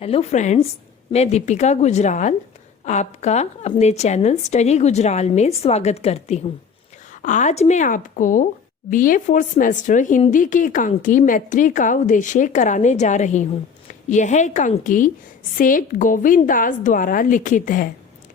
Hello friends, मैं दीपिका गुजराल आपका अपने चैनल स्टडी गुजराल में स्वागत करती हूँ। आज मैं आपको बीए फोर्थ सेमेस्टर हिंदी की एकांकी मैत्री का उद्देश्य कराने जा रही हूँ। यह एकांकी सेठ गोविंद दास द्वारा लिखित है।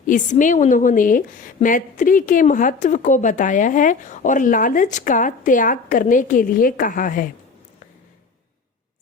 इसमें उन्होंने मैत्री के महत्व को बताया है और लालच का त्याग करने के लिए कहा है।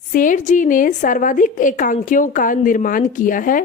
सेठ जी ने सर्वाधिक एकांकियों का निर्माण किया है।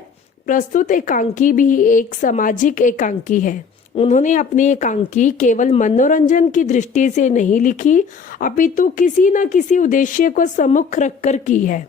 प्रस्तुत एकांकी भी एक सामाजिक एकांकी है। उन्होंने अपनी एकांकी केवल मनोरंजन की दृष्टि से नहीं लिखी, अपितु किसी न किसी उद्देश्य को सम्मुख रखकर की है।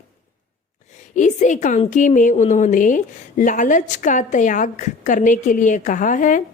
इस एकांकी में उन्होंने लालच का त्याग करने के लिए कहा है।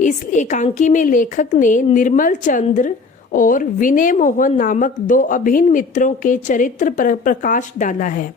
इस एकांकी में लेखक ने निर्मल चंद्र और विनय मोहन नामक दो अभिन्न मित्रों के चरित्र पर प्रकाश डाला है।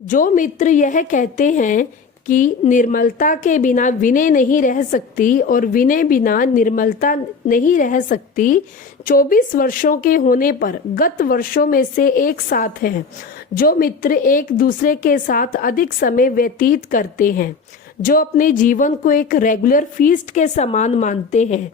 जो मित्र यह कहते हैं कि निर्मलता के बिना विनय नहीं रह सकती और विनय बिना निर्मलता नहीं रह सकती, 24 वर्षों के होने पर गत वर्षों में से एक साथ हैं। जो मित्र एक दूसरे के साथ अधिक समय व्यतीत करते हैं, जो अपने जीवन को एक रेगुलर फीस्ट के समान मानते हैं,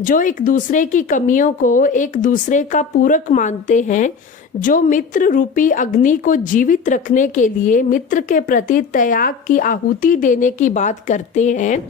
जो एक दूसरे की कमियों को एक दूसरे का पूरक मानते हैं, जो मित्र रूपी अग्नि को जीवित रखने के लिए मित्र के प्रति त्याग की आहुति देने की बात करते हैं,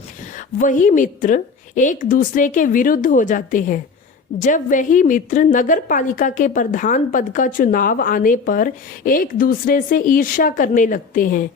वही मित्र एक दूसरे के विरुद्ध हो जाते हैं। जब वही मित्र नगर पालिका के प्रधान पद का चुनाव आने पर एक दूसरे से ईर्ष्या करने लगते हैं,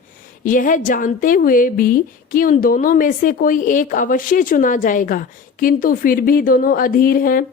यह जानते हुए भी कि उन दोनों में से कोई एक अवश्य चुना जाएगा, किंतु फिर भी दोनों अधीर हैं।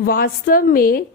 वास्तव में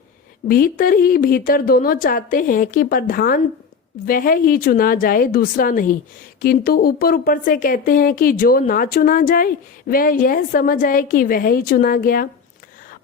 भीतर ही भीतर दोनों चाहते हैं कि प्रधान वह ही चुना जाए, दूसरा नहीं, किंतु ऊपर ऊपर से कहते हैं कि जो ना चुना जाए वह यह समझ आए कि वह ही चुना गया।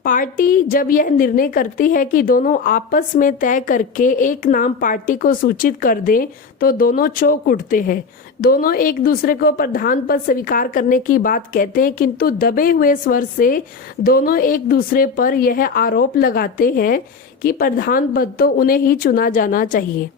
पार्टी जब यह निर्णय करती है कि दोनों आपस में तय करके एक नाम पार्टी को सूचित कर दें, तो दोनों चौंक उठते हैं। दोनों एक दूसरे को प्रधान पद स्वीकार करने की बात कहते हैं, किंतु दबे हुए स्वर से दोनों एक दूसरे पर यह आरोप लगाते हैं कि प्रधान पद तो उन्हें ही चुना जाना चाहिए।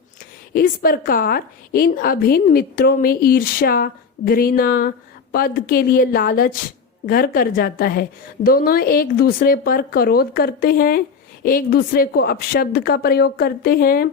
इस प्रकार इन अभिन्न मित्रों में ईर्ष्या, घृणा, पद के लिए लालच घर कर जाता है। दोनों एक दूसरे पर क्रोध करते हैं, एक दूसरे को अपशब्द का प्रयोग करते हैं,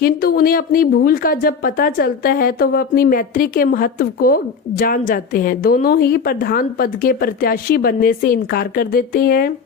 किंतु उन्हें अपनी भूल का जब पता चलता है तो वह अपनी मैत्री के महत्व को जान जाते हैं। दोनों ही प्रधान पद के प्रत्याशी बनने से इनकार कर देते हैं।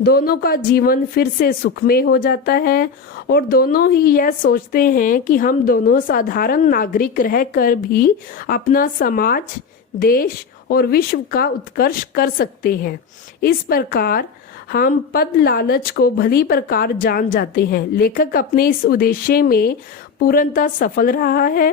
दोनों का जीवन फिर से सुखमय हो जाता है और दोनों ही यह सोचते हैं कि हम दोनों साधारण नागरिक रहकर भी अपना समाज, देश और विश्व का उत्कर्ष कर सकते हैं। इस प्रकार हम पद लालच को भली प्रकार जान जाते हैं। लेखक अपने इस उद्देश्य में पूर्णतः सफल रहा है।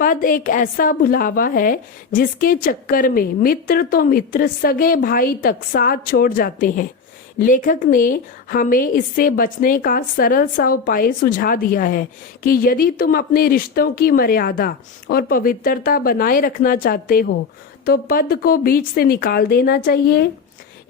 पद एक ऐसा भुलावा है जिसके चक्कर में मित्र तो मित्र, सगे भाई तक साथ छोड़ जाते हैं। लेखक ने हमें इससे बचने का सरल सा उपाय सुझा दिया है कि यदि तुम अपने रिश्तों की मर्यादा और पवित्रता बनाए रखना चाहते हो तो पद को बीच से निकाल देना चाहिए।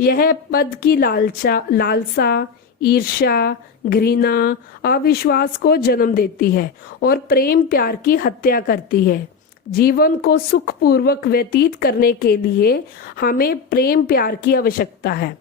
यह पद की लालसा, ईर्ष्या, घृणा, अविश्वास को जन्म देती है और प्रेम प्यार की हत्या करती है। जीवन को सुखपूर्वक व्यतीत करने के लिए हमें प्रेम प्यार की आवश्यकता है,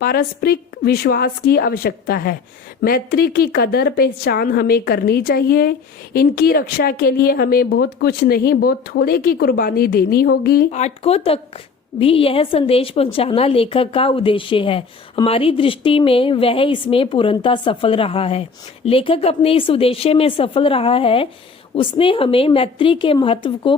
पारस्परिक विश्वास की आवश्यकता है। मैत्री की कदर पहचान हमें करनी चाहिए। इनकी रक्षा के लिए हमें बहुत कुछ नहीं, बहुत थोड़े की कुर्बानी देनी होगी। पाठकों तक भी यह संदेश पहुंचाना लेखक का उद्देश्य है। हमारी दृष्टि में वह इसमें पूर्णतः सफल रहा है। लेखक अपने इस उद्देश्य में सफल रहा है। उसने हमें मैत्री के महत्व को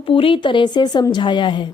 पूरी तरह से समझाया है।